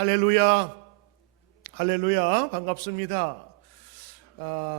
할렐루야, 할렐루야, 반갑습니다.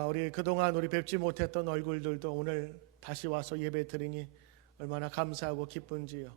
우리 그동안 우리 뵙지 못했던 얼굴들도 오늘 다시 와서 예배 드리니 얼마나 감사하고 기쁜지요.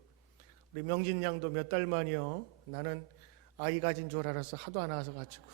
우리 명진 양도 몇 달 만이요. 나는 아이 가진 줄 알아서 하도 안 와서가지고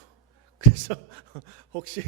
그래서 혹시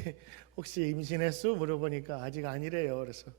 임신했어? 물어보니까 아직 아니래요. 그래서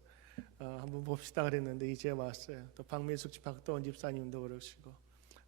한번 봅시다 그랬는데 이제 왔어요. 또 박민숙 집 박도원 집사님도 그러시고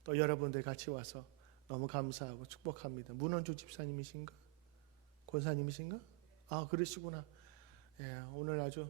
또 여러분들 같이 와서 너무 감사하고 축복합니다. 문원주 집사님이신가? 권사님이신가? 그러시구나. 예, 오늘 아주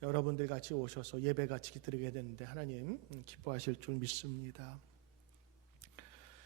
여러분들 같이 오셔서 예배 같이 드리게 되는데 하나님 기뻐하실 줄 믿습니다.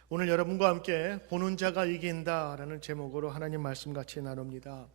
오늘 여러분과 함께 보는 자가 이긴다라는 제목으로 하나님 말씀 같이 나눕니다.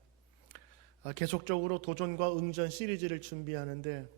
계속적으로 도전과 응전 시리즈를 준비하는데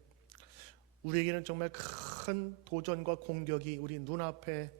우리에게는 정말 큰 도전과 공격이 우리 눈앞에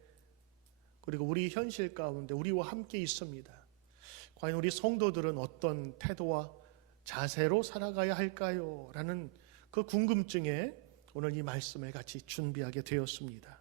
그리고 우리 현실 가운데 우리와 함께 있습니다. 과연 우리 성도들은 어떤 태도와 자세로 살아가야 할까요? 라는 그 궁금증에 오늘 이 말씀을 같이 준비하게 되었습니다.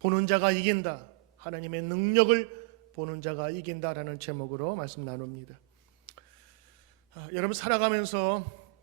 보는 자가 이긴다. 하나님의 능력을 보는 자가 이긴다라는 제목으로 말씀 나눕니다. 여러분 살아가면서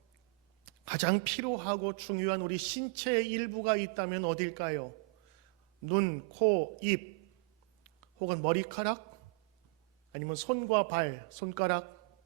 가장 필요하고 중요한 우리 신체의 일부가 있다면 어딜까요? 눈, 코, 입 혹은 머리카락 아니면 손과 발, 손가락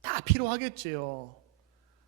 다 필요하겠지요.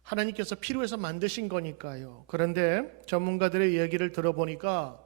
하나님께서 필요해서 만드신 거니까요. 그런데 전문가들의 얘기를 들어보니까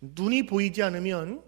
눈이 보이지 않으면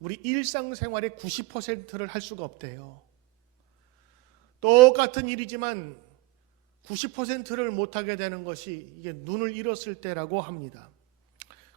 우리 일상생활의 90%를 할 수가 없대요. 똑같은 일이지만 90%를 못하게 되는 것이 이게 눈을 잃었을 때라고 합니다.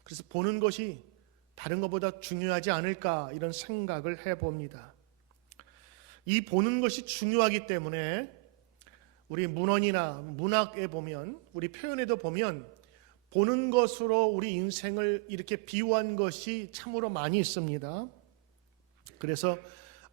그래서 보는 것이 다른 것보다 중요하지 않을까 이런 생각을 해봅니다. 이 보는 것이 중요하기 때문에 우리 문헌이나 문학에 보면 우리 표현에도 보면 보는 것으로 우리 인생을 이렇게 비유한 것이 참으로 많이 있습니다. 그래서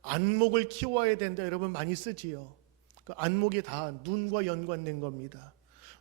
안목을 키워야 된다 여러분 많이 쓰지요. 그 안목이 다 눈과 연관된 겁니다.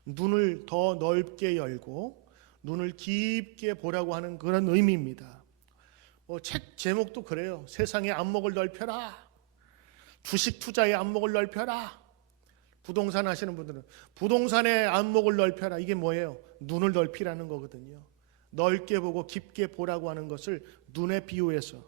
눈을 더 넓게 열고 눈을 깊게 보라고 하는 그런 의미입니다. 책 제목도 그래요. 세상의 안목을 넓혀라. 주식 투자의 안목을 넓혀라. 부동산 하시는 분들은 부동산의 안목을 넓혀라. 이게 뭐예요? 눈을 넓히라는 거거든요. 넓게 보고 깊게 보라고 하는 것을 눈에 비유해서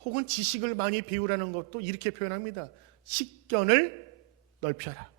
혹은 지식을 많이 비우라는 것도 이렇게 표현합니다. 식견을 넓혀라.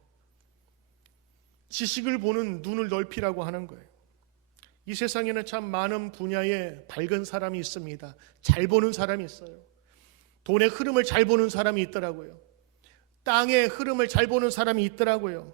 지식을 보는 눈을 넓히라고 하는 거예요. 이 세상에는 참 많은 분야에 밝은 사람이 있습니다. 잘 보는 사람이 있어요. 돈의 흐름을 잘 보는 사람이 있더라고요. 땅의 흐름을 잘 보는 사람이 있더라고요.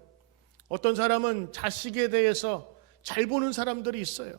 어떤 사람은 자식에 대해서 잘 보는 사람들이 있어요.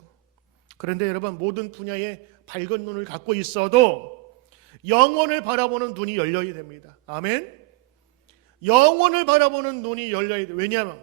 그런데 여러분 모든 분야에 밝은 눈을 갖고 있어도 영혼을 바라보는 눈이 열려야 됩니다. 아멘. 영혼을 바라보는 눈이 열려야 돼요. 왜냐하면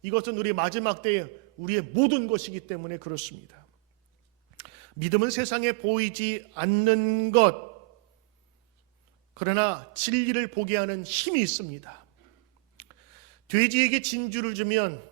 이것은 우리 마지막 때에 우리의 모든 것이기 때문에 그렇습니다. 믿음은 세상에 보이지 않는 것, 그러나 진리를 보게 하는 힘이 있습니다. 돼지에게 진주를 주면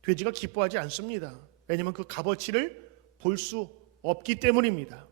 돼지가 기뻐하지 않습니다. 왜냐하면 그 값어치를 볼 수 없기 때문입니다.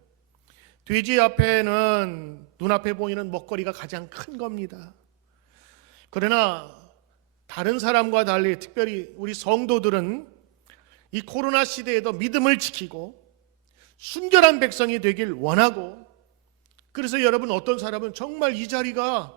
돼지 앞에는 눈앞에 보이는 먹거리가 가장 큰 겁니다. 그러나 다른 사람과 달리 특별히 우리 성도들은 이 코로나 시대에도 믿음을 지키고 순결한 백성이 되길 원하고, 그래서 여러분 어떤 사람은 정말 이 자리가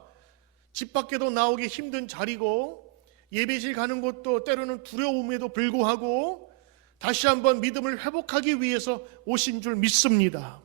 집 밖에도 나오기 힘든 자리고 예배실 가는 것도 때로는 두려움에도 불구하고 다시 한번 믿음을 회복하기 위해서 오신 줄 믿습니다.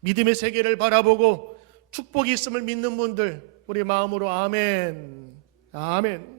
믿음의 세계를 바라보고 축복이 있음을 믿는 분들 우리 마음으로 아멘, 아멘.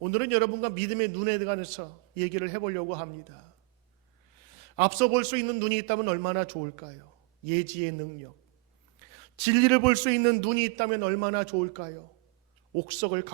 오늘은 여러분과 믿음의 눈에 관해서 얘기를 해보려고 합니다. 앞서 볼 수 있는 눈이 있다면 얼마나 좋을까요? 예지의 능력. 진리를 볼 수 있는 눈이 있다면 얼마나 좋을까요? 옥석을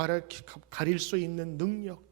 가릴 수 있는 능력.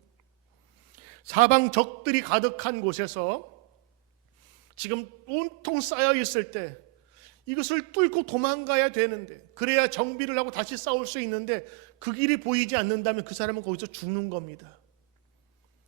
사방 적들이 가득한 곳에서 지금 온통 쌓여 있을 때 이것을 뚫고 도망가야 되는데, 그래야 정비를 하고 다시 싸울 수 있는데 그 길이 보이지 않는다면 그 사람은 거기서 죽는 겁니다.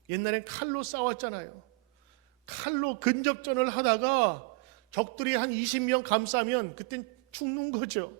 옛날엔 칼로 싸웠잖아요. 칼로 근접전을 하다가 적들이 한 20명 감싸면 그땐 죽는 거죠.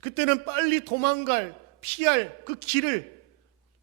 그때는 빨리 피할 그 길을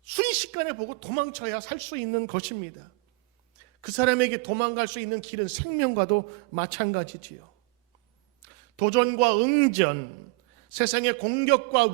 순식간에 보고 도망쳐야 살 수 있는 것입니다. 그 사람에게 도망갈 수 있는 길은 생명과도 마찬가지지요. 도전과 응전, 세상의 공격과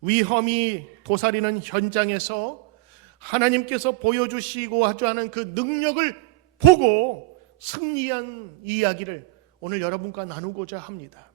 위험이 도사리는 현장에서 하나님께서 보여주시고 하는 그 능력을 보고 승리한 이야기를 오늘 여러분과 나누고자 합니다.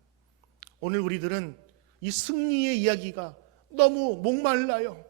오늘 우리들은 이 승리의 이야기가 너무 목말라요.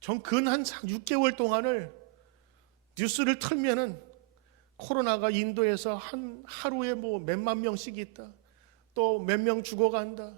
전 근 한 6개월 동안을 뉴스를 틀면은 코로나가 인도에서 하루에 몇만 명씩 있다, 또 몇 명 죽어간다,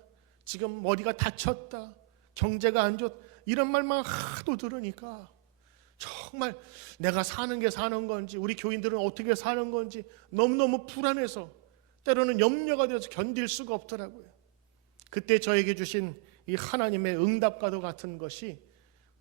지금 머리가 다쳤다, 경제가 안 좋다, 이런 말만 하도 들으니까 정말 내가 사는 게 사는 건지, 우리 교인들은 어떻게 사는 건지 너무너무 불안해서 때로는 염려가 되어서 견딜 수가 없더라고요. 그때 저에게 주신 이 하나님의 응답과도 같은 것이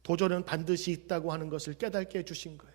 도전은 반드시 있다고 하는 것을 깨닫게 해주신 거예요.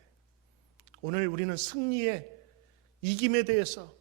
오늘 우리는 승리의 이김에 대해서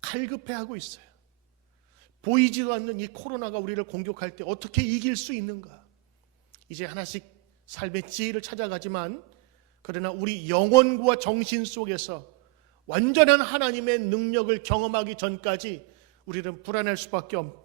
갈급해하고 있어요. 보이지도 않는 이 코로나가 우리를 공격할 때 어떻게 이길 수 있는가? 이제 하나씩 삶의 지혜를 찾아가지만, 그러나 우리 영혼과 정신 속에서 완전한 하나님의 능력을 경험하기 전까지 우리는 불안할 수밖에 없습니다.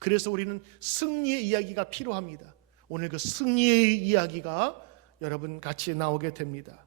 그래서 우리는 승리의 이야기가 필요합니다. 오늘 그 승리의 이야기가 여러분 같이 나오게 됩니다.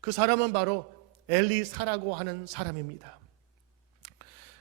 그 사람은 바로 엘리사라고 하는 사람입니다.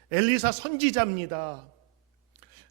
엘리사 선지자입니다.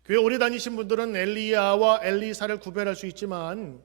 교회 오래 다니신 분들은 엘리야와 엘리사를 구별할 수 있지만,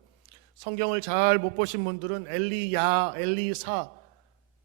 성경을 잘 못 보신 분들은 엘리야, 엘리사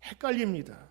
헷갈립니다.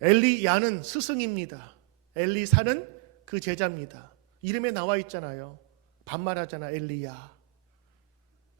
엘리야는 스승입니다. 엘리사는 그 제자입니다. 이름에 나와 있잖아요. 반말하잖아, 엘리야.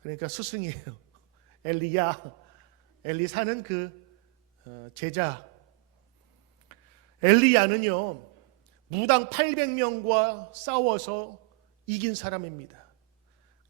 그러니까 스승이에요. 엘리야, 엘리사는 그 제자. 엘리야는요, 무당 800명과 싸워서 이긴 사람입니다.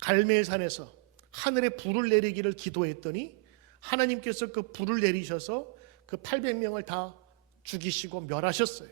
갈멜산에서 하늘에 불을 내리기를 기도했더니 하나님께서 그 불을 내리셔서 그 800명을 다 죽이시고 멸하셨어요.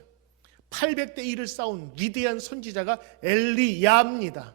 800대 1을 싸운 위대한 선지자가 엘리야입니다.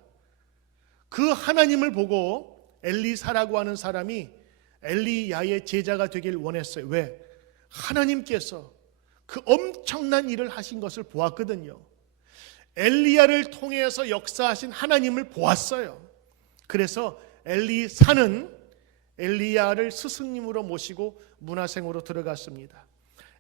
그 하나님을 보고 엘리사라고 하는 사람이 엘리야의 제자가 되길 원했어요. 왜? 하나님께서 그 엄청난 일을 하신 것을 보았거든요. 엘리야를 통해서 역사하신 하나님을 보았어요. 그래서 엘리사는 엘리야를 스승님으로 모시고 문화생으로 들어갔습니다.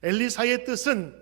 엘리사의 뜻은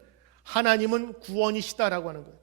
하나님은 구원이시다라고 하는 거예요.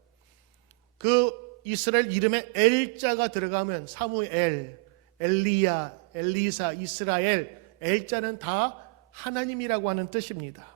그 이스라엘 이름에 엘자가 들어가면 사무엘, 엘리야, 엘리사, 이스라엘, 엘자는 다 하나님이라고 하는 뜻입니다.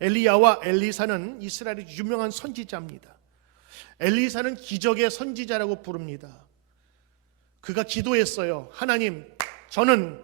엘리야와 엘리사는 이스라엘의 유명한 선지자입니다. 엘리사는 기적의 선지자라고 부릅니다. 그가 기도했어요. 하나님, 저는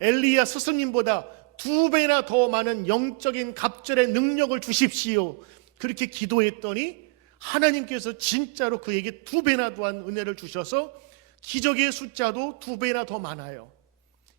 엘리야 스승님보다 2배나 더 많은 영적인 갑절의 능력을 주십시오. 그렇게 기도했더니 하나님께서 진짜로 그에게 2배나 더한 은혜를 주셔서 기적의 숫자도 2배나 더 많아요.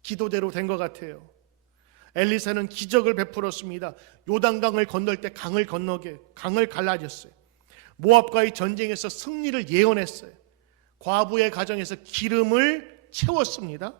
기도대로 된 것 같아요. 엘리사는 기적을 베풀었습니다. 요단강을 건널 때 강을 갈라졌어요. 모압과의 전쟁에서 승리를 예언했어요. 과부의 가정에서 기름을 채웠습니다.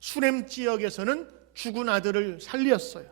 수렘 지역에서는 죽은 아들을 살렸어요.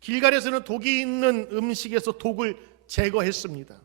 길갈에서는 독이 있는 음식에서 독을 제거했습니다.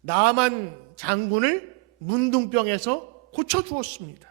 나만 장군을 문둥병에서 고쳐주었습니다.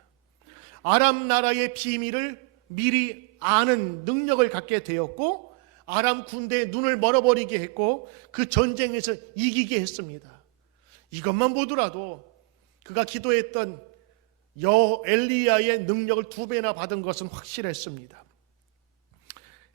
아람 나라의 비밀을 미리 아는 능력을 갖게 되었고, 아람 군대의 눈을 멀어버리게 했고, 그 전쟁에서 이기게 했습니다. 이것만 보더라도 그가 기도했던 엘리야의 능력을 2배나 받은 것은 확실했습니다.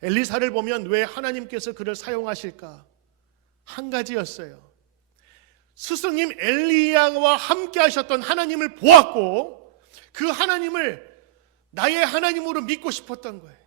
엘리사를 보면 왜 하나님께서 그를 사용하실까? 한 가지였어요. 스승님 엘리야와 함께 하셨던 하나님을 보았고, 그 하나님을 나의 하나님으로 믿고 싶었던 거예요.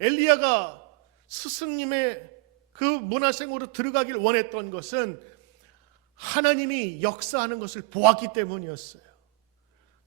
엘리야가 스승님의 그 문화생으로 들어가길 원했던 것은 하나님이 역사하는 것을 보았기 때문이었어요.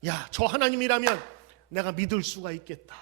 야, 저 하나님이라면 내가 믿을 수가 있겠다.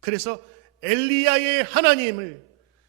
그래서 엘리야의 하나님을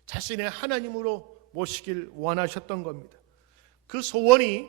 자신의 하나님으로 모시길 원하셨던 겁니다. 그 소원이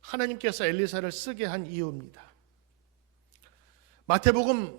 하나님께서 엘리사를 쓰게 한 이유입니다. 마태복음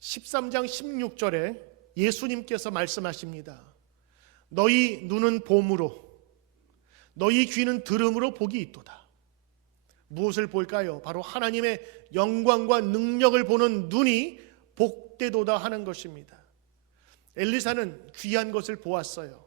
13장 16절에 예수님께서 말씀하십니다. 너희 눈은 봄으로 너희 귀는 들음으로 복이 있도다. 무엇을 볼까요? 바로 하나님의 영광과 능력을 보는 눈이 복되도다 하는 것입니다. 엘리사는 귀한 것을 보았어요.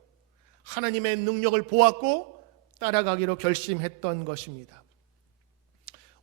하나님의 능력을 보았고 따라가기로 결심했던 것입니다.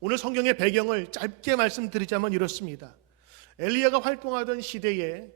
오늘 성경의 배경을 짧게 말씀드리자면 이렇습니다. 엘리야가 활동하던 시대에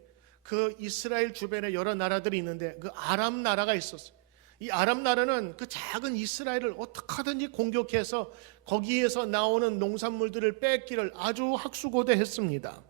그 이스라엘 주변에 여러 나라들이 있는데 그 아람 나라가 있었어요. 이 아람 나라는 그 작은 이스라엘을 어떻게 하든지 공격해서 거기에서 나오는 농산물들을 뺏기를 아주 학수고대했습니다.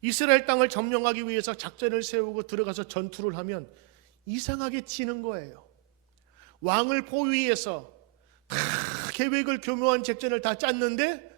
이스라엘 땅을 점령하기 위해서 작전을 세우고 들어가서 전투를 하면 이상하게 지는 거예요. 왕을 포위해서 다 계획을 교묘한 작전을 다 짰는데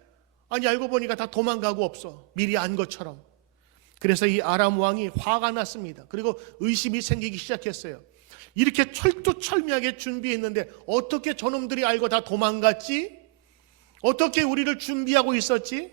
아니 알고 보니까 다 도망가고 없어. 미리 안 것처럼. 그래서 이 아람 왕이 화가 났습니다. 그리고 의심이 생기기 시작했어요. 이렇게 철두철미하게 준비했는데 어떻게 저놈들이 알고 다 도망갔지? 어떻게 우리를 준비하고 있었지?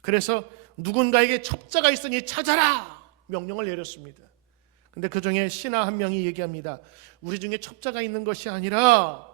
그래서 누군가에게 첩자가 있으니 찾아라! 명령을 내렸습니다. 근데 그 중에 신하 한 명이 얘기합니다. 우리 중에 첩자가 있는 것이 아니라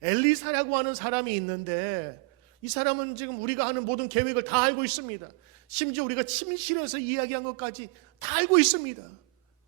엘리사라고 하는 사람이 있는데 이 사람은 지금 우리가 하는 모든 계획을 다 알고 있습니다. 심지어 우리가 침실에서 이야기한 것까지 다 알고 있습니다.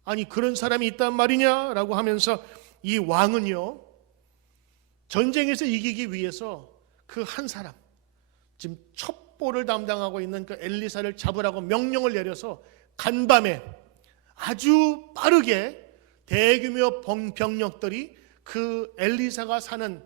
아니 그런 사람이 있단 말이냐라고 하면서 이 왕은요 전쟁에서 이기기 위해서 그 한 사람 지금 첩보를 담당하고 있는 그 엘리사를 잡으라고 명령을 내려서 간밤에 아주 빠르게 대규모 병력들이 그 엘리사가 사는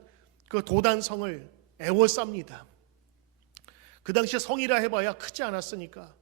그 도단성을 에워쌉니다. 그 당시에 성이라 해봐야 크지 않았으니까.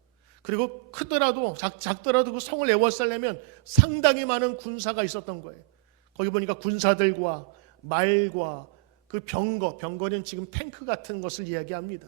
그리고 크더라도 작더라도 그 성을 에워싸려면 상당히 많은 군사가 있었던 거예요. 거기 보니까 군사들과 말과 그 병거는 지금 탱크 같은 것을 이야기합니다.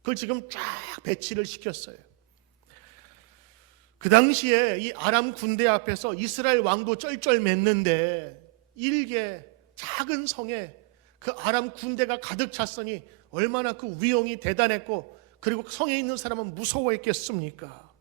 그걸 지금 쫙 배치를 시켰어요. 그 당시에 이 아람 군대 앞에서 이스라엘 왕도 쩔쩔맸는데 일개 작은 성에 그 아람 군대가 가득 찼으니 얼마나 그 위용이 대단했고 그리고 성에 있는 사람은 무서워했겠습니까?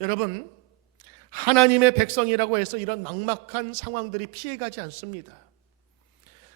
여러분, 하나님의 백성이라고 해서 이런 막막한 상황들이 피해가지 않습니다.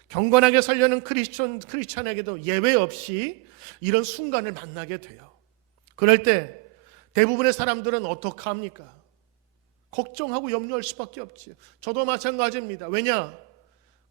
경건하게 살려는 크리스천에게도 예외 없이 이런 순간을 만나게 돼요. 그럴 때 대부분의 사람들은 어떻게 합니까? 걱정하고 염려할 수밖에 없지요. 저도 마찬가지입니다. 왜냐?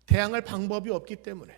대항할 방법이 없기 때문에.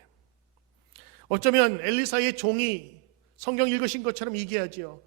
어쩌면 엘리사의 종이 성경 읽으신 것처럼 얘기하지요.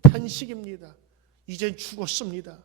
탄식입니다. 이젠 죽었습니다.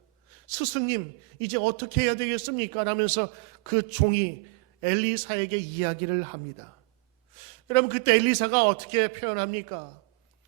스승님, 이제 어떻게 해야 되겠습니까? 라면서 그 종이 엘리사에게 이야기를 합니다. 여러분, 그때 엘리사가 어떻게 표현합니까?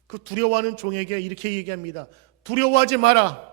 그 두려워하는 종에게 이렇게 얘기합니다. 두려워하지 마라.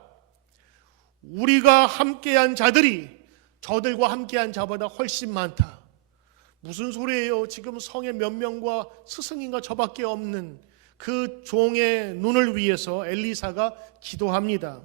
우리가 함께한 자들이 저들과 함께한 자보다 훨씬 많다. 무슨 소리예요? 지금 성에 몇 명과 스승인가 저밖에 없는 그 종의 눈을 위해서 엘리사가 기도합니다.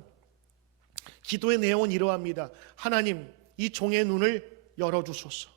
기도의 내용은 이러합니다. 하나님, 이 종의 눈을 열어주소서.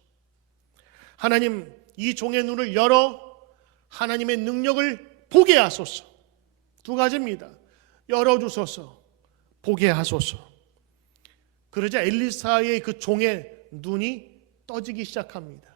하나님, 이 종의 눈을 열어 하나님의 능력을 보게 하소서. 두 가지입니다. 열어주소서, 보게 하소서. 그러자 엘리사의 그 종의 눈이 떠지기 시작합니다.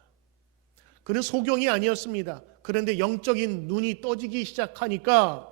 그는 소경이 아니었습니다. 그런데 영적인 눈이 떠지기 시작하니까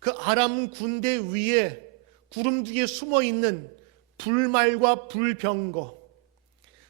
그 아람 군대 위에 구름 뒤에 숨어 있는 불말과 불병거,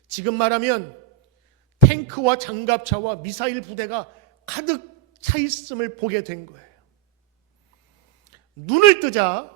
지금 말하면 탱크와 장갑차와 미사일 부대가 가득 차 있음을 보게 된 거예요. 눈을 뜨자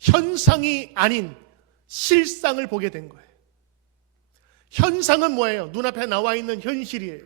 현상이 아닌 실상을 보게 된 거예요. 현상은 뭐예요? 눈앞에 나와 있는 현실이에요.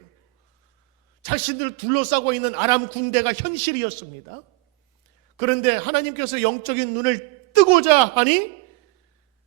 자신들을 둘러싸고 있는 아람 군대가 현실이었습니다. 그런데 하나님께서 영적인 눈을 뜨고자 하니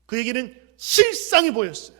그에게는 실상이 보였어요.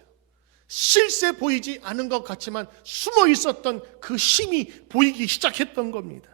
실세 보이지 않은 것 같지만 숨어 있었던 그 힘이 보이기 시작했던 겁니다.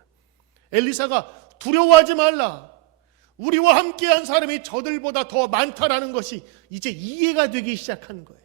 엘리사가 두려워하지 말라. 우리와 함께한 사람이 저들보다 더 많다라는 것이 이제 이해가 되기 시작한 거예요.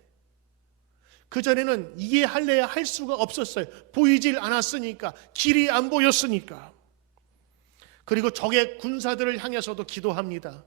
그전에는 이해할래야 할 수가 없었어요. 보이질 않았으니까, 길이 안 보였으니까. 그리고 적의 군사들을 향해서도 기도합니다.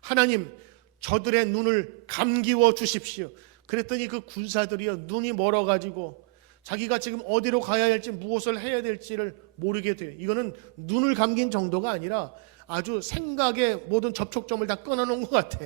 하나님, 저들의 눈을 감기워 주십시오. 그랬더니 그 군사들이요, 눈이 멀어가지고 자기가 지금 어디로 가야 할지, 무엇을 해야 될지를 모르게 돼요. 이거는 눈을 감긴 정도가 아니라 아주 생각의 모든 접촉점을 다 끊어놓은 것 같아.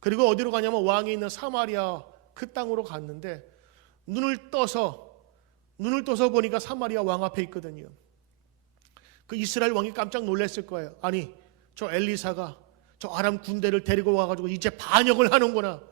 그리고 어디로 가냐면 왕이 있는 사마리아 그 땅으로 갔는데 눈을 떠서 보니까 사마리아 왕 앞에 있거든요. 그 이스라엘 왕이 깜짝 놀랐을 거예요. 아니, 저 엘리사가 저 아람 군대를 데리고 와가지고 이제 반역을 하는구나,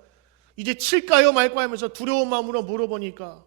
이제 칠까요 말까요 하면서 두려운 마음으로 물어보니까,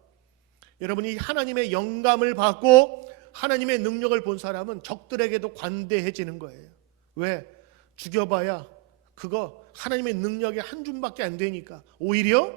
여러분이 하나님의 영감을 받고 하나님의 능력을 본 사람은 적들에게도 관대해지는 거예요. 왜? 죽여봐야 그거 하나님의 능력의 한 줌밖에 안 되니까 오히려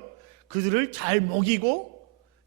그들을 잘 먹이고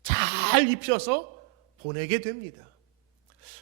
잘 입혀서 보내게 됩니다.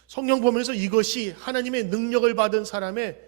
성경 보면서 이것이 하나님의 능력을 받은 사람의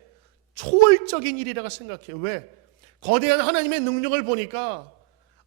초월적인 일이라고 생각해요. 왜? 거대한 하나님의 능력을 보니까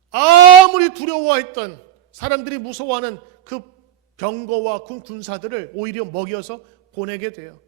아무리 두려워했던, 사람들이 무서워하는 그 병거와 군사들을 오히려 먹여서 보내게 돼요.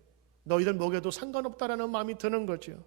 너희들 먹여도 상관없다라는 마음이 드는 거죠.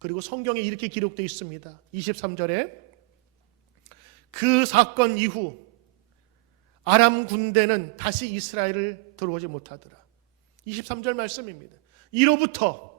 그리고 성경에 이렇게 기록되어 있습니다. 23절에 그 사건 이후 아람 군대는 다시 이스라엘을 들어오지 못하더라. 23절 말씀입니다. 이로부터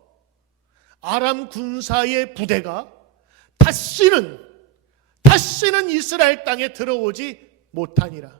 아람 군사의 부대가 다시는 이스라엘 땅에 들어오지 못하니라.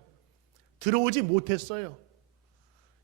들어오지 못했어요.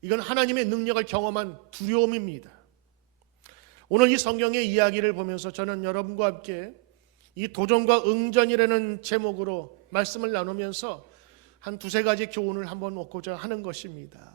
이건 하나님의 능력을 경험한 두려움입니다. 오늘 이 성경의 이야기를 보면서 저는 여러분과 함께 이 도전과 응전이라는 제목으로 말씀을 나누면서 한 두세 가지 교훈을 한번 얻고자 하는 것입니다.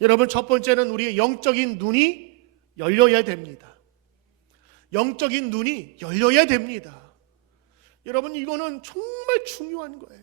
여러분, 첫 번째는 우리의 영적인 눈이 열려야 됩니다. 영적인 눈이 열려야 됩니다. 여러분, 이거는 정말 중요한 거예요.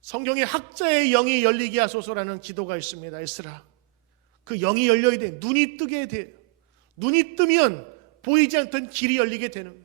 성경에 학자의 영이 열리게 하소서라는 기도가 있습니다. 에스라, 그 영이 열려야 돼. 눈이 뜨게 돼요. 눈이 뜨면 보이지 않던 길이 열리게 되는 거예요.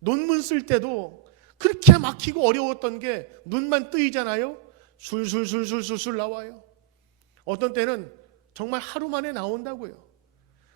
논문 쓸 때도 그렇게 막히고 어려웠던 게 눈만 뜨이잖아요. 술술 나와요. 어떤 때는 정말 하루 만에 나온다고요.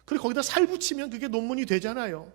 그리고 거기다 살 붙이면 그게 논문이 되잖아요.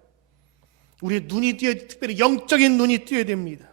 우리의 눈이 띄어야, 특별히 영적인 눈이 띄어야 됩니다.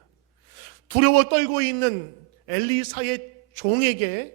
두려워 떨고 있는 엘리사의 종에게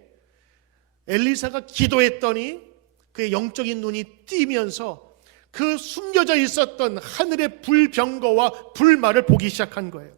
엘리사가 기도했더니 그의 영적인 눈이 띄면서 그 숨겨져 있었던 하늘의 불병거와 불말을 보기 시작한 거예요.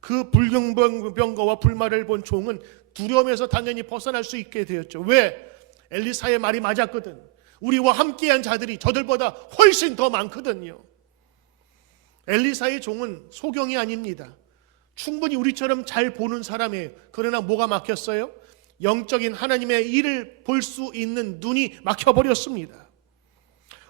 그 불병거와 불말을 본 종은 두려움에서 당연히 벗어날 수 있게 되었죠. 왜? 엘리사의 말이 맞았거든. 우리와 함께한 자들이 저들보다 훨씬 더 많거든요. 엘리사의 종은 소경이 아닙니다. 충분히 우리처럼 잘 보는 사람이에요. 그러나 뭐가 막혔어요? 영적인 하나님의 일을 볼 수 있는 눈이 막혀버렸습니다.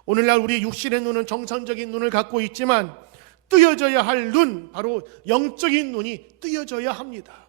오늘날 우리 육신의 눈은 정상적인 눈을 갖고 있지만 뜨여져야 할 눈, 바로 영적인 눈이 뜨여져야 합니다.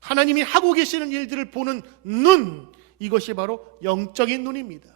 하나님이 하고 계시는 일들을 보는 눈, 이것이 바로 영적인 눈입니다.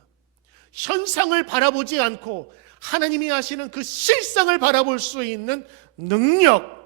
현상을 바라보지 않고 하나님이 하시는 그 실상을 바라볼 수 있는 능력,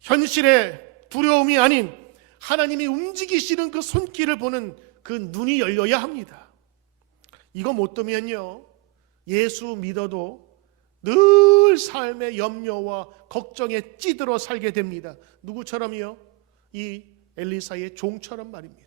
현실의 두려움이 아닌 하나님이 움직이시는 그 손길을 보는 그 눈이 열려야 합니다. 이거 못 뜨면요, 예수 믿어도 늘 삶의 염려와 걱정에 찌들어 살게 됩니다. 누구처럼요? 이 엘리사의 종처럼 말입니다.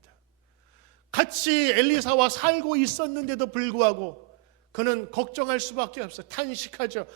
같이 엘리사와 살고 있었는데도 불구하고 그는 걱정할 수밖에 없어요. 탄식하죠.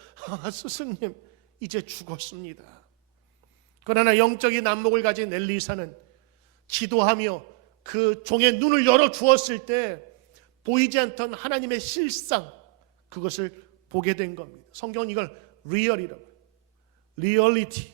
스승님, 이제 죽었습니다. 그러나 영적인 안목을 가진 엘리사는 기도하며 그 종의 눈을 열어 주었을 때 보이지 않던 하나님의 실상, 그것을 보게 된 겁니다. 성경은 이걸 리얼이라고, 리얼리티,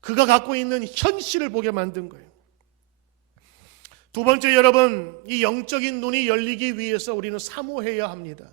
그가 갖고 있는 현실을 보게 만든 거예요. 두 번째, 여러분, 이 영적인 눈이 열리기 위해서 우리는 사모해야 합니다.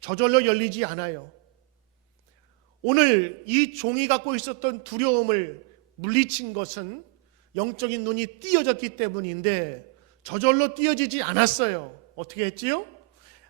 저절로 열리지 않아요. 오늘 이 종이 갖고 있었던 두려움을 물리친 것은 영적인 눈이 띄어졌기 때문인데 저절로 띄어지지 않았어요. 어떻게 했지요?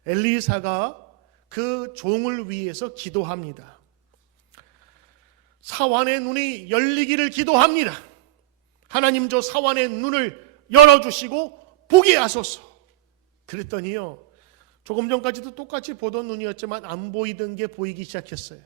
엘리사가 그 종을 위해서 기도합니다. 사환의 눈이 열리기를 기도합니다. 하나님, 저 사환의 눈을 열어주시고 보게 하소서. 그랬더니요, 조금 전까지도 똑같이 보던 눈이었지만 안 보이던 게 보이기 시작했어요.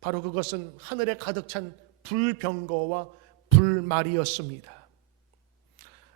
바로 그것은 하늘에 가득 찬 불병거와 불말이었습니다.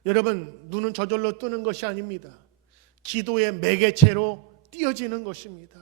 여러분, 눈은 저절로 뜨는 것이 아닙니다. 기도의 매개체로 띄어지는 것입니다.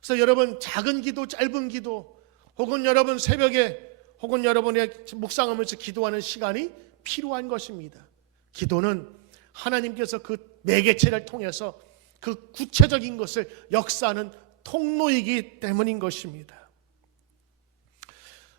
그래서 여러분, 작은 기도, 짧은 기도, 혹은 여러분 새벽에, 혹은 여러분의 묵상하면서 기도하는 시간이 필요한 것입니다. 기도는 하나님께서 그 매개체를 통해서 그 구체적인 것을 역사하는 통로이기 때문인 것입니다.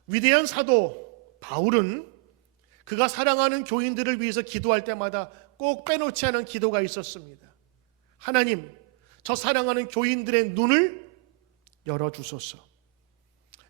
위대한 사도 바울은 그가 사랑하는 교인들을 위해서 기도할 때마다 꼭 빼놓지 않은 기도가 있었습니다. 하나님, 저 사랑하는 교인들의 눈을 열어주소서.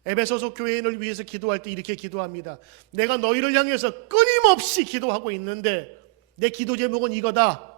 에베소서 교인을 위해서 기도할 때 이렇게 기도합니다. 내가 너희를 향해서 끊임없이 기도하고 있는데 내 기도 제목은 이거다.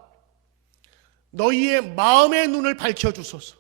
너희의 마음의 눈을 밝혀주소서.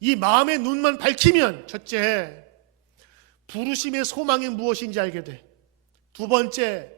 이 마음의 눈만 밝히면 첫째, 부르심의 소망이 무엇인지 알게 돼. 두 번째,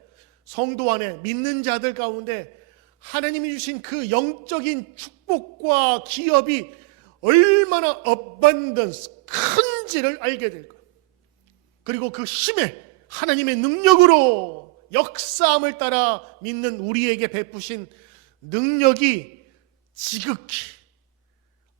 성도 안에 믿는 자들 가운데 하나님이 주신 그 영적인 축복과 기업이 얼마나 abundance, 큰지를 알게 될 거예요. 그리고 그 힘에 하나님의 능력으로 역사함을 따라 믿는 우리에게 베푸신 능력이 지극히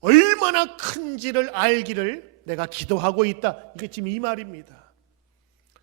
얼마나 큰지를 알기를 내가 기도하고 있다. 이게 지금 이 말입니다.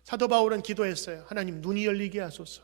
사도 바울은 기도했어요. 하나님, 눈이 열리게 하소서.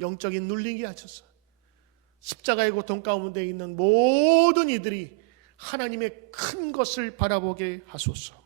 영적인 눌리게 하소서. 십자가의 고통 가운데 있는 모든 이들이 하나님의 큰 것을 바라보게 하소서.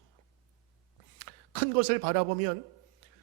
큰 것을 바라보면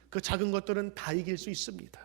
그 작은 것들은 다 이길 수 있습니다.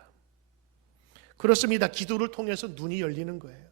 그렇습니다. 기도를 통해서 눈이 열리는 거예요.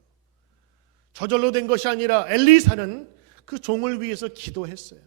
저절로 된 것이 아니라 엘리사는 그 종을 위해서 기도했어요.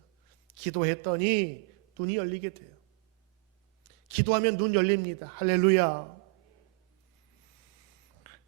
기도했더니 눈이 열리게 돼요. 기도하면 눈 열립니다. 할렐루야.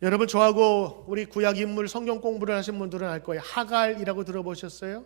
여러분, 저하고 우리 구약 인물 성경 공부를 하신 분들은 알 거예요. 하갈이라고 들어보셨어요?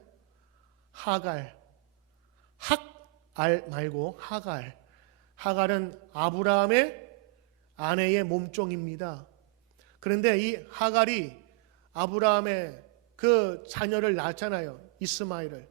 하갈. 학알 말고 하갈. 하갈은 아브라함의 아내의 몸종입니다. 그런데 이 하갈이 아브라함의 그 자녀를 낳았잖아요. 이스마엘을.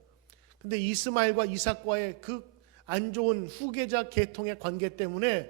근데 이스마엘과 이삭과의 그 안 좋은 후계자 계통의 관계 때문에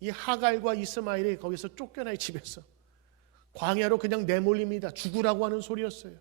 이 하갈과 이스마엘이 거기서 쫓겨나요. 집에서 광야로 그냥 내몰립니다. 죽으라고 하는 소리였어요.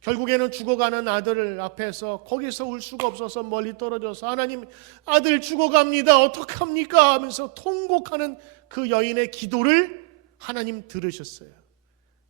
결국에는 죽어가는 아들을 앞에서 거기서 울 수가 없어서 멀리 떨어져서 하나님, 아들 죽어갑니다. 어떡합니까? 하면서 통곡하는 그 여인의 기도를 하나님 들으셨어요.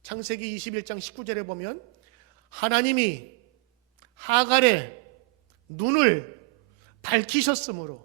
창세기 21장 19절에 보면 하나님이 하갈의 눈을 밝히셨으므로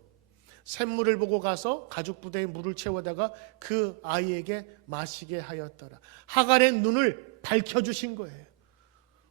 샘물을 보고 가서 가죽 부대에 물을 채워다가 그 아이에게 마시게 하였더라. 하갈의 눈을 밝혀주신 거예요.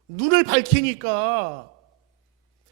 눈을 밝히니까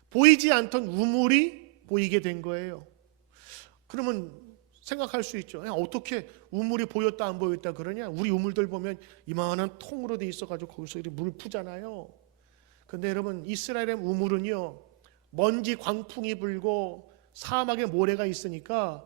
보이지 않던 우물이 보이게 된 거예요. 그러면 생각할 수 있죠. 어떻게 우물이 보였다 안 보였다 그러냐? 우리 우물들 보면 이만한 통으로 돼 있어가지고 거기서 이렇게 물 푸잖아요. 근데 여러분, 이스라엘의 우물은요, 먼지 광풍이 불고 사막에 모래가 있으니까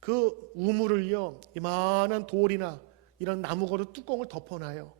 그 우물을요, 이만한 돌이나 이런 나무거로 뚜껑을 덮어놔요.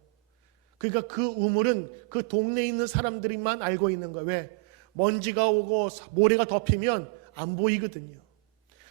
그러니까 그 우물은 그 동네에 있는 사람들이만 알고 있는 거예요. 왜? 먼지가 오고 모래가 덮이면 안 보이거든요.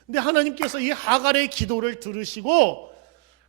근데 하나님께서 이 하갈의 기도를 들으시고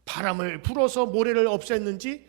바람을 불어서 모래를 없앴는지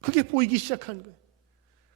그게 보이기 시작한 거예요.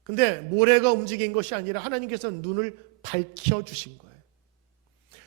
근데 모래가 움직인 것이 아니라 하나님께서 눈을 밝혀주신 거예요.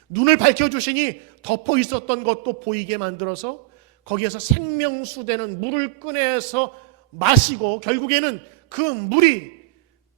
눈을 밝혀주시니 덮어 있었던 것도 보이게 만들어서 거기에서 생명수 되는 물을 꺼내서 마시고 결국에는 그 물이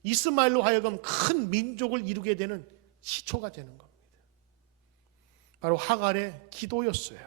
이스마엘로 하여금 큰 민족을 이루게 되는 시초가 되는 겁니다. 바로 하갈의 기도였어요.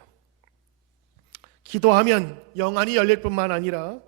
기도하면 영안이 열릴 뿐만 아니라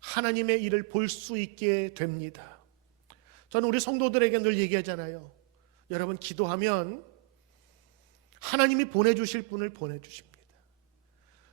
하나님의 일을 볼 수 있게 됩니다. 저는 우리 성도들에게 늘 얘기하잖아요. 여러분, 기도하면 하나님이 보내주실 분을 보내주십니다.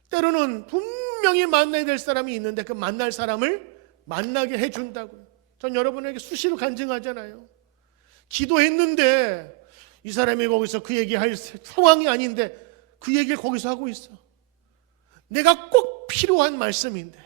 때로는 분명히 만나야 될 사람이 있는데 그 만날 사람을 만나게 해준다고요. 전 여러분에게 수시로 간증하잖아요. 기도했는데 이 사람이 거기서 그 얘기할 상황이 아닌데 그 얘기를 거기서 하고 있어. 내가 꼭 필요한 말씀인데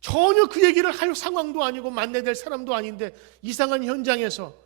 전혀 그 얘기를 할 상황도 아니고 만나될 사람도 아닌데 이상한 현장에서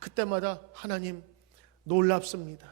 그때마다 하나님 놀랍습니다.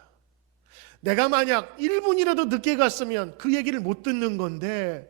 내가 만약 1분이라도 늦게 갔으면 그 얘기를 못 듣는 건데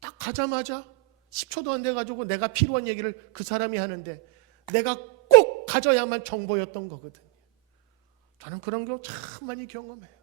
딱 가자마자 10초도 안 돼가지고 내가 필요한 얘기를 그 사람이 하는데 내가 꼭 가져야만 정보였던 거거든요. 저는 그런 거 참 많이 경험해요.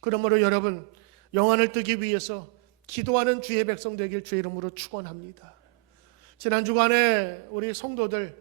그러므로 여러분, 영안을 뜨기 위해서 기도하는 주의 백성 되길 주의 이름으로 축원합니다. 지난 주간에 우리 성도들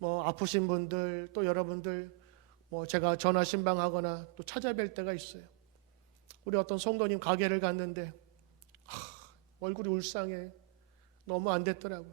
아프신 분들 또 여러분들 제가 전화 신방하거나 또 찾아뵐 때가 있어요. 우리 어떤 성도님 가게를 갔는데 얼굴이 울상해. 너무 안 됐더라고요.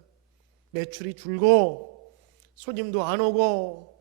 매출이 줄고 손님도 안 오고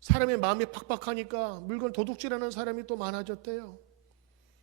사람의 마음이 팍팍하니까 물건 도둑질하는 사람이 또 많아졌대요.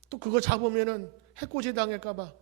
또 그거 잡으면은 해코지 당할까 봐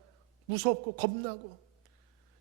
무섭고 겁나고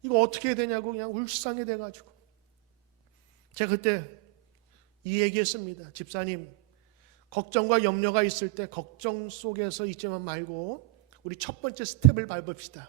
이거 어떻게 해야 되냐고 그냥 울상해 돼가지고 제가 그때 이 얘기했습니다. 집사님, 걱정과 염려가 있을 때 걱정 속에서 있지만 말고 우리 첫 번째 스텝을 밟읍시다.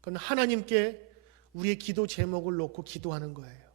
그건 하나님께 우리의 기도 제목을 놓고 기도하는 거예요.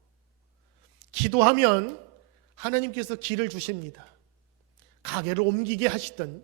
기도하면 하나님께서 길을 주십니다. 가게를 옮기게 하시든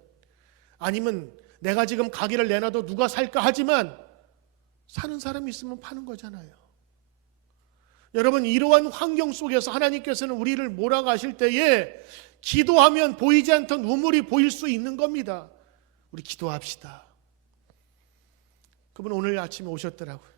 아니면 내가 지금 가게를 내놔도 누가 살까 하지만 사는 사람이 있으면 파는 거잖아요. 여러분, 이러한 환경 속에서 하나님께서는 우리를 몰아가실 때에 기도하면 보이지 않던 우물이 보일 수 있는 겁니다. 우리 기도합시다. 그분 오늘 아침에 오셨더라고요.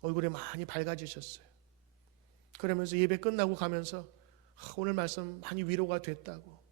얼굴이 많이 밝아지셨어요. 그러면서 예배 끝나고 가면서 오늘 말씀 많이 위로가 됐다고.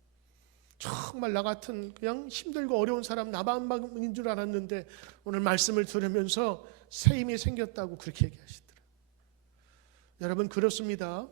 정말 나 같은 그냥 힘들고 어려운 사람 나만인 줄 알았는데 오늘 말씀을 들으면서 새 힘이 생겼다고 그렇게 얘기하시더라고요. 여러분, 그렇습니다.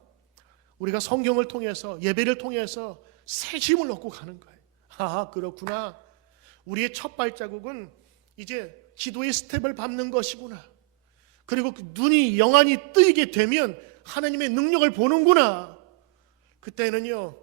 우리가 성경을 통해서 예배를 통해서 새 힘을 얻고 가는 거예요. 그렇구나. 우리의 첫 발자국은 이제 기도의 스텝을 밟는 것이구나. 그리고 눈이 영안이 뜨이게 되면 하나님의 능력을 보는구나. 그때는요,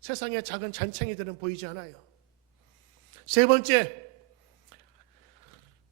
세상의 작은 잔챙이들은 보이지 않아요. 세 번째,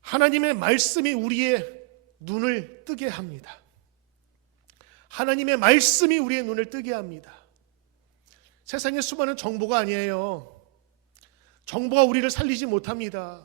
하나님의 말씀이 우리의 눈을 뜨게 합니다. 하나님의 말씀이 우리의 눈을 뜨게 합니다. 세상에 수많은 정보가 아니에요. 정보가 우리를 살리지 못합니다.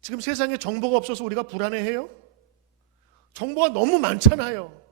지금 세상에 정보가 없어서 우리가 불안해해요? 정보가 너무 많잖아요.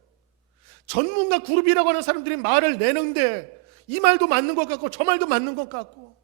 전문가 그룹이라고 하는 사람들이 말을 내는데 이 말도 맞는 것 같고 저 말도 맞는 것 같고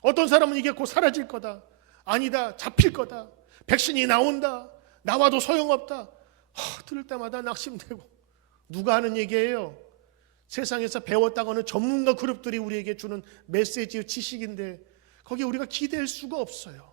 어떤 사람은 이게 곧 사라질 거다. 아니다. 잡힐 거다. 백신이 나온다. 나와도 소용없다. 들을 때마다 낙심되고 누가 하는 얘기예요? 세상에서 배웠다고 하는 전문가 그룹들이 우리에게 주는 메시지 지식인데 거기에 우리가 기댈 수가 없어요.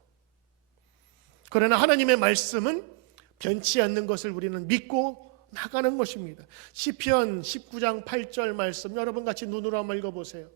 그러나 하나님의 말씀은 변치 않는 것을 우리는 믿고 나가는 것입니다. 시편 19장 8절 말씀 여러분 같이 눈으로 한번 읽어보세요.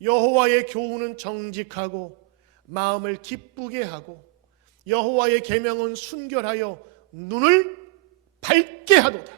여호와의 교훈은 정직하고 마음을 기쁘게 하고 여호와의 계명은 순결하여 눈을 밝게 하도다.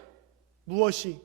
무엇이?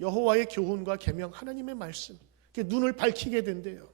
여호와의 교훈과 계명, 하나님의 말씀. 눈을 밝히게 된대요.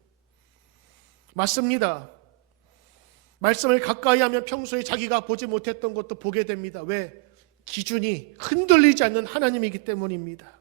맞습니다. 말씀을 가까이 하면 평소에 자기가 보지 못했던 것도 보게 됩니다. 왜? 기준이 흔들리지 않는 하나님이기 때문입니다.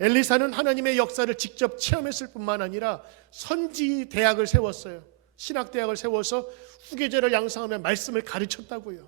엘리사는 하나님의 역사를 직접 체험했을 뿐만 아니라 선지 대학을 세웠어요. 신학대학을 세워서 후계자를 양성하며 말씀을 가르쳤다고요.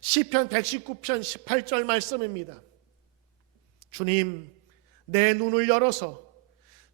시편 119편 18절 말씀입니다. 주님, 내 눈을 열어서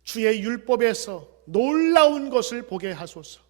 주의 율법에서 놀라운 것을 보게 하소서.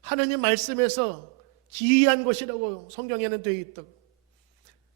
하나님 말씀에서 기이한 것이라고 성경에는 되어 있다.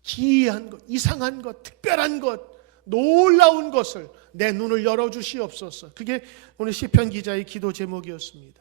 기이한 것, 이상한 것, 특별한 것, 놀라운 것을 내 눈을 열어주시옵소서. 그게 오늘 시편 기자의 기도 제목이었습니다.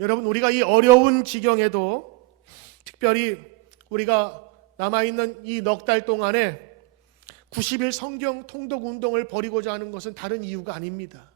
여러분, 우리가 이 어려운 지경에도 특별히 우리가 남아있는 이 넉 달 동안에 90일 성경 통독 운동을 벌이고자 하는 것은 다른 이유가 아닙니다.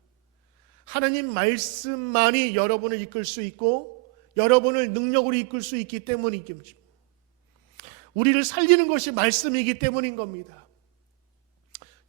하나님 말씀만이 여러분을 이끌 수 있고 여러분을 능력으로 이끌 수 있기 때문입니다. 우리를 살리는 것이 말씀이기 때문인 겁니다.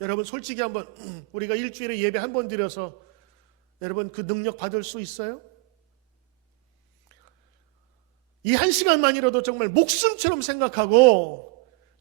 여러분 솔직히 한번 우리가 일주일에 예배 한 번 드려서 여러분 그 능력 받을 수 있어요? 이 한 시간만이라도 정말 목숨처럼 생각하고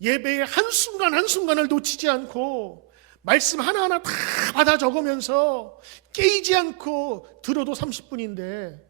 예배의 한순간 한순간을 놓치지 않고 말씀 하나하나 다 받아 적으면서 깨이지 않고 들어도 30분인데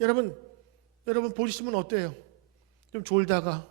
여러분 보시면 어때요? 좀 졸다가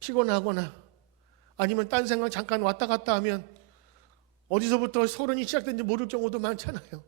피곤하거나 아니면 딴 생각 잠깐 왔다 갔다 하면 어디서부터 서론이 시작된지 모를 경우도 많잖아요.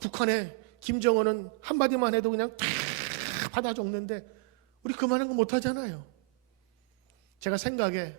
북한의 김정은은 한마디만 해도 그냥 다 받아 적는데 우리 그만한 거 못하잖아요. 제가 생각에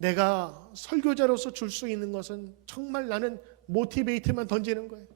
내가 설교자로서 줄 수 있는 것은 정말 나는 모티베이트만 던지는 거예요.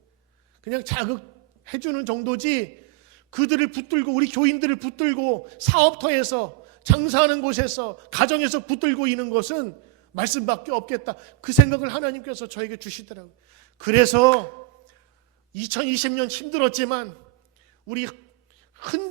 그냥 자극해주는 정도지 그들을 붙들고 우리 교인들을 붙들고 사업터에서 장사하는 곳에서 가정에서 붙들고 있는 것은 말씀밖에 없겠다. 그 생각을 하나님께서 저에게 주시더라고요. 그래서 2020년 힘들었지만 우리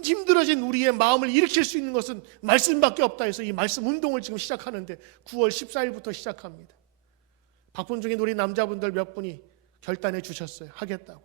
힘들어진 우리의 마음을 일으킬 수 있는 것은 말씀밖에 없다 해서 이 말씀 운동을 지금 시작하는데 9월 14일부터 시작합니다. 바쁜 중에 우리 남자분들 몇 분이 결단해 주셨어요. 하겠다고.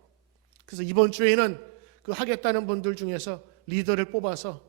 그래서 이번 주에는 그 하겠다는 분들 중에서 리더를 뽑아서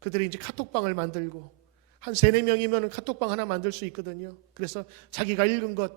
그들이 이제 카톡방을 만들고 한 3-4명이면 카톡방 하나 만들 수 있거든요. 그래서 자기가 읽은 것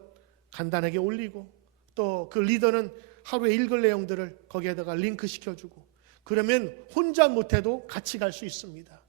간단하게 올리고 또 그 리더는 하루에 읽을 내용들을 거기에다가 링크 시켜주고 그러면 혼자 못해도 같이 갈 수 있습니다.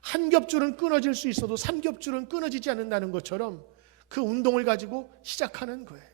한 겹줄은 끊어질 수 있어도 3겹줄은 끊어지지 않는다는 것처럼 그 운동을 가지고 시작하는 거예요.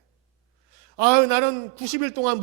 나는 90일 동안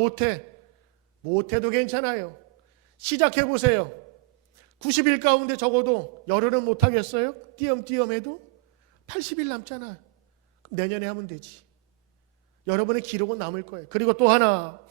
못해도 괜찮아요. 시작해보세요. 90일 가운데 적어도 열흘은 못하겠어요? 띄엄띄엄 해도 80일 남잖아요. 그럼 내년에 하면 되지. 여러분의 기록은 남을 거예요. 그리고 또 하나,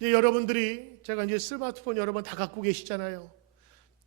여러분들이 제가 이제 스마트폰 여러분 다 갖고 계시잖아요.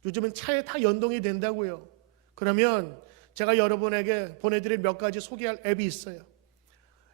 요즘은 차에 다 연동이 된다고요. 그러면 제가 여러분에게 보내드릴 몇 가지 소개할 앱이 있어요.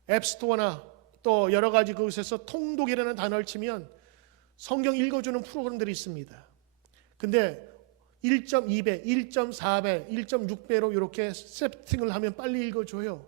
앱스토어나 또 여러 가지 그곳에서 통독이라는 단어를 치면 성경 읽어주는 프로그램들이 있습니다. 근데 1.2배, 1.4배, 1.6배로 이렇게 세팅을 하면 빨리 읽어줘요.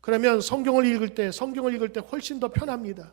그러면 성경을 읽을 때 훨씬 더 편합니다.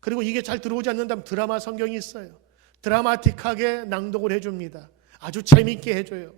그리고 이게 잘 들어오지 않는다면 드라마 성경이 있어요. 드라마틱하게 낭독을 해줍니다. 아주 재미있게 해줘요.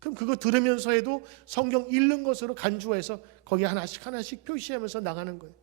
그럼 그거 들으면서 해도 성경 읽는 것으로 간주해서 거기 하나씩 표시하면서 나가는 거예요.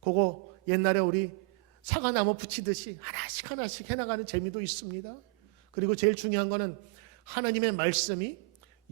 그거 옛날에 우리 사과나무 붙이듯이 하나씩 해나가는 재미도 있습니다. 그리고 제일 중요한 거는 하나님의 말씀이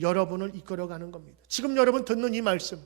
여러분을 이끌어가는 겁니다. 지금 여러분 듣는 이 말씀,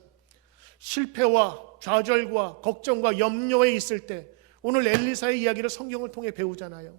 실패와 좌절과 걱정과 염려에 있을 때 오늘 엘리사의 이야기를 성경을 통해 배우잖아요.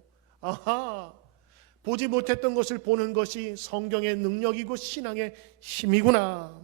보지 못했던 것을 보는 것이 성경의 능력이고 신앙의 힘이구나.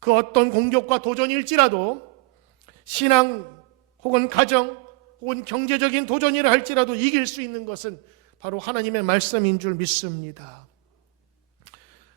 그 어떤 공격과 도전일지라도 신앙 혹은 가정 혹은 경제적인 도전이라 할지라도 이길 수 있는 것은 바로 하나님의 말씀인 줄 믿습니다.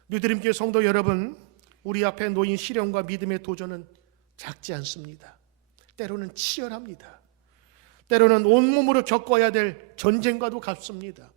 뉴드림교회 성도 여러분, 우리 앞에 놓인 시련과 믿음의 도전은 작지 않습니다. 때로는 치열합니다. 때로는 온몸으로 겪어야 될 전쟁과도 같습니다.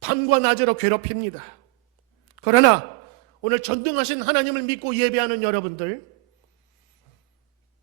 밤과 낮으로 괴롭힙니다. 그러나 오늘 전능하신 하나님을 믿고 예배하는 여러분들,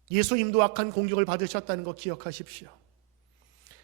예수님도 악한 공격을 받으셨다는 거 기억하십시오.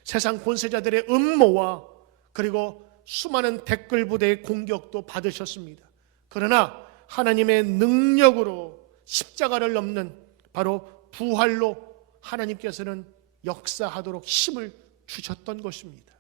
세상 권세자들의 음모와 그리고 수많은 댓글 부대의 공격도 받으셨습니다. 그러나 하나님의 능력으로 십자가를 넘는 바로 부활로 하나님께서는 역사하도록 힘을 주셨던 것입니다.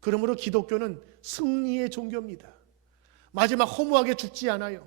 그러므로 기독교는 승리의 종교입니다. 마지막 허무하게 죽지 않아요.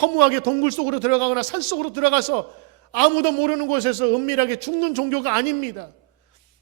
허무하게 동굴 속으로 들어가거나 산 속으로 들어가서 아무도 모르는 곳에서 은밀하게 죽는 종교가 아닙니다.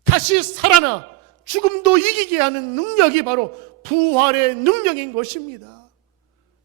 다시 살아나 죽음도 이기게 하는 능력이 바로 부활의 능력인 것입니다.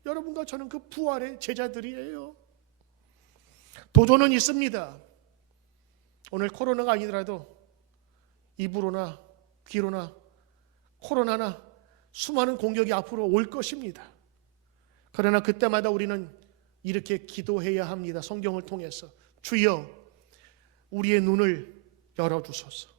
여러분과 저는 그 부활의 제자들이에요. 도전은 있습니다. 오늘 코로나가 아니더라도 입으로나 귀로나 코로나나 수많은 공격이 앞으로 올 것입니다. 그러나 그때마다 우리는 이렇게 기도해야 합니다. 성경을 통해서 주여 우리의 눈을 열어주소서.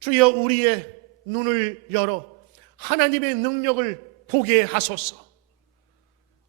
주여 우리의 눈을 열어 하나님의 능력을 보게 하소서.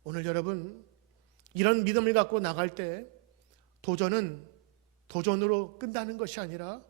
오늘 여러분 이런 믿음을 갖고 나갈 때 도전은 도전으로 끝나는 것이 아니라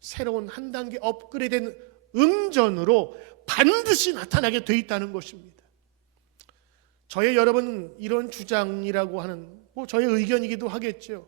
새로운 한 단계 업그레이드된 응전으로 반드시 나타나게 돼 있다는 것입니다. 저의 여러분 이런 주장이라고 하는 저의 의견이기도 하겠죠.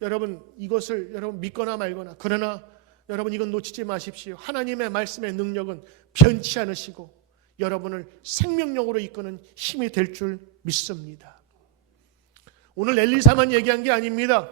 여러분 이것을 여러분 믿거나 말거나, 그러나 여러분 이건 놓치지 마십시오. 하나님의 말씀의 능력은 변치 않으시고 여러분을 생명력으로 이끄는 힘이 될 줄 믿습니다. 오늘 엘리사만 얘기한 게 아닙니다.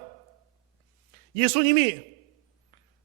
예수님이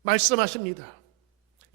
말씀하십니다.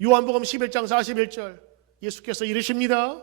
요한복음 11장 41절 예수께서 이르십니다.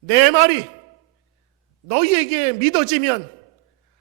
내 말이 너희에게 믿어지면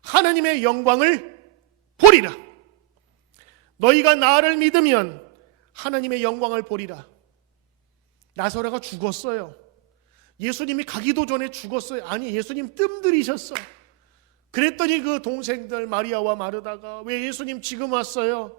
하나님의 영광을 보리라. 너희가 나를 믿으면 하나님의 영광을 보리라. 나사로가 죽었어요. 예수님이 가기도 전에 죽었어요. 아니, 예수님 뜸들이셨어. 그랬더니 그 동생들 마리아와 마르다가 왜 예수님 지금 왔어요?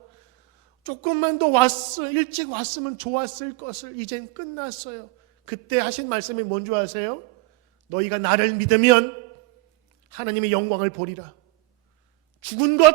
조금만 더 일찍 왔으면 좋았을 것을, 이젠 끝났어요. 그때 하신 말씀이 뭔지 아세요? 너희가 나를 믿으면 하나님의 영광을 보리라. 죽은 것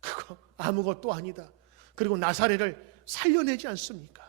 그거 아무것도 아니다. 그리고 나사렛을 살려내지 않습니까?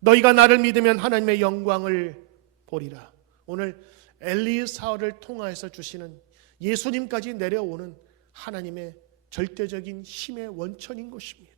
너희가 나를 믿으면 하나님의 영광을 보리라. 오늘 엘리사를 통하여서 주시는 예수님까지 내려오는 하나님의 절대적인 힘의 원천인 것입니다.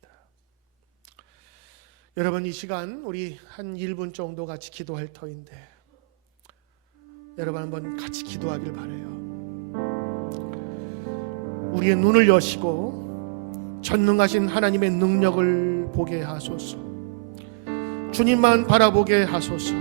여러분 이 시간 우리 한 1분 정도 같이 기도할 터인데 여러분 한번 같이 기도하길 바라요. 우리의 눈을 여시고 전능하신 하나님의 능력을 보게 하소서. 주님만 바라보게 하소서.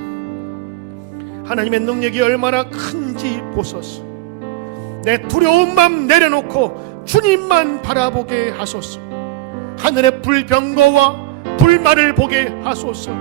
하나님의 능력이 얼마나 큰지 보소서. 내 두려운 마음 내려놓고 주님만 바라보게 하소서. 하늘의 불병거와 불말을 보게 하소서.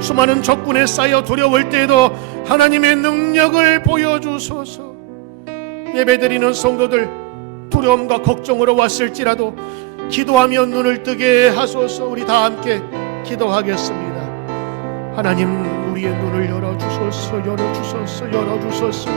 수많은 적군에 쌓여 두려울 때에도 하나님의 능력을 보여주소서. 예배드리는 성도들 두려움과 걱정으로 왔을지라도 기도하며 눈을 뜨게 하소서. 우리 다 함께 기도하겠습니다. 하나님 우리의 눈을 열어주소서. 열어주소서. 열어주소서.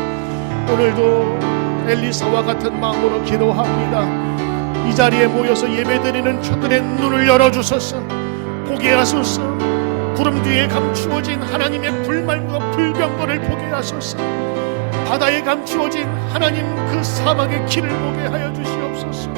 오늘도 엘리사와 같은 마음으로 기도합니다. 이 자리에 모여서 예배드리는 저들의 눈을 열어주소서. 보게 하소서. 구름 뒤에 감추어진 하나님의 불말과 불병거를 보게 하소서. 바다에 감추어진 하나님 그 사막의 길을 보게 하여 주시옵소서.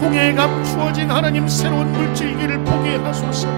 홍해에 감추어진 하나님 새로운 물질기를 보게 하소서.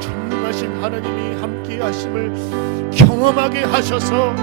전능하신 하나님이 함께 하심을 경험하게 하셔서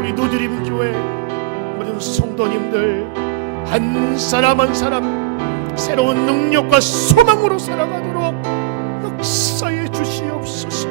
우리 노드림 교회 모든 성도님들 한 사람 한 사람 새로운 능력과 소망으로 살아가도록 역사해 주시옵소서.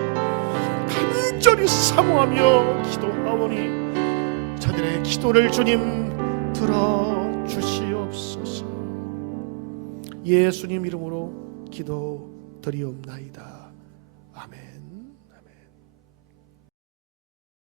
간절히 사모하며 기도하오니 저들의 기도를 주님 들어주시옵소서. 예수님 이름으로 기도드리옵나이다. 아멘.